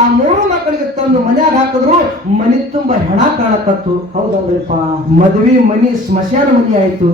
ಆ 3 ಮಕ್ಕಳಿಗೆ ತಂದು ಮನ್ಯಾಗ ಹಾಕಿದ್ರು ಮನಿ ತುಂಬಾ ಹೆಣ ಕಾಣಕತ್ತು. ಹೌದೌದ್ರಿಪ್ಪ. ಮದ್ವಿ ಮನಿ ಸ್ಮಶಾನ ಮನಿ ಆಯ್ತು.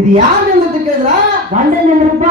ಇದು ಯಾರಿಂದ ಅಂತ ಕೇಳಿದ್ರ ಗಂಡನಿಂದ್ರಿಪ್ಪ.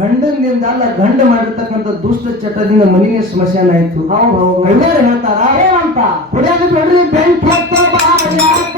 ಗಂಡನಿಂದ ಅಲ್ಲ, ಗಂಡ ಮಾಡಿರ್ತಕ್ಕಂಥ ದುಷ್ಟ ಚಟದಿಂದ ಮನಿನೇ ಸ್ಮಶಾನ ಆಯ್ತು. ಹೌದು ಕೈವಾರ ಹೇಳ್ತಾರ ಏನಂತ? ಹೊಡೆಯೋದು ಬೇಡ್ರಿ ಬೆಂಕಿ ಹತ್ತ ಬಾಯಾಕ,